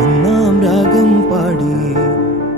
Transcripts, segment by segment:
ഒന്നാം രാഗം പാടി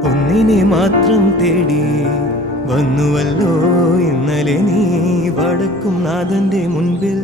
ഒന്നിനെ മാത്രം തേടി വന്നുവല്ലോ ഇന്നലെ നീ വടക്കും നാഥന്റെ മുൻപിൽ.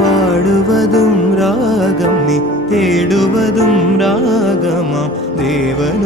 പാടുവതും രാഗം നീ തേടുവതും രാഗമാം ദേവനുമനുരാഗിയാം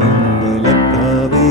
മംഗളപ്രാവേ.